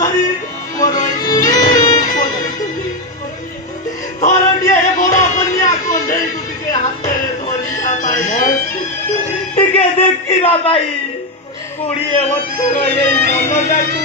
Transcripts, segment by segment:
ধরি ধরনিয়ে বড় কন্যা কোন্ডে গুটিকে হাতে ধরি বাবাই টিকে দেখি বাবাই 20 বছর এই মনটাকু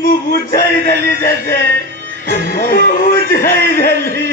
মু বুঝাই দেলি জেজে বুঝাই দেলি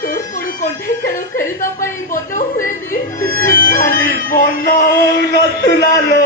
তোর পুরো কণ্ঠে কেন খেলবা পাই মনে হুয়েনি খালি মন নতুলালো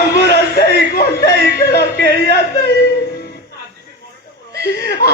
আমার সেই কণ্ঠাই খেল কেই আছে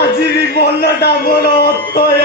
আজি ବି ମନଟା ମୋର ଅଥୟ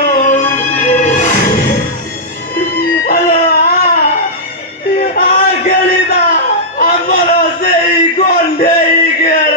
ଖେଳିବା ଆମର ସେଇ କଣ୍ଢେଇ ଖେଳ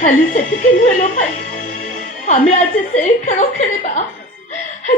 खाली सेतिके नुहे लो भाई हमें आज से खेल खेलिबा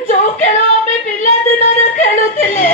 जो खेल हमें पिला दिन रे खेलुतिले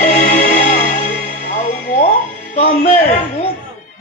आउ मो तमे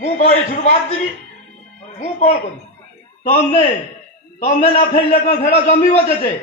मु गई शुरुआत दिबी मु कोन करी तमे तमे ना खेलले को खेल जमीबो जेते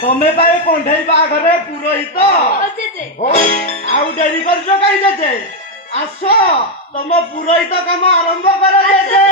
तमे पाए कोंढेई बाघरे पुरोहित जेते हो आउ डेरी करजो काई जेते आसो तम पुरोहित काम आरंभ करो जेते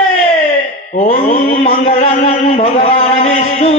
ओम मंगलम भगवान विष्णु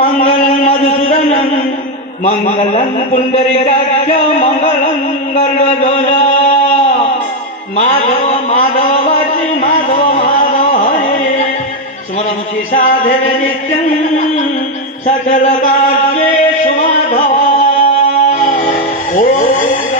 मंगलम मधुसूदनम मंगलम पुंडरीकाक्ष मंगलम गरुड़ध्वज माधव माधव श्री माधव माधव हरे स्मरन्ति साधवे नित्यं सकल कार्ये सुमाधव ओम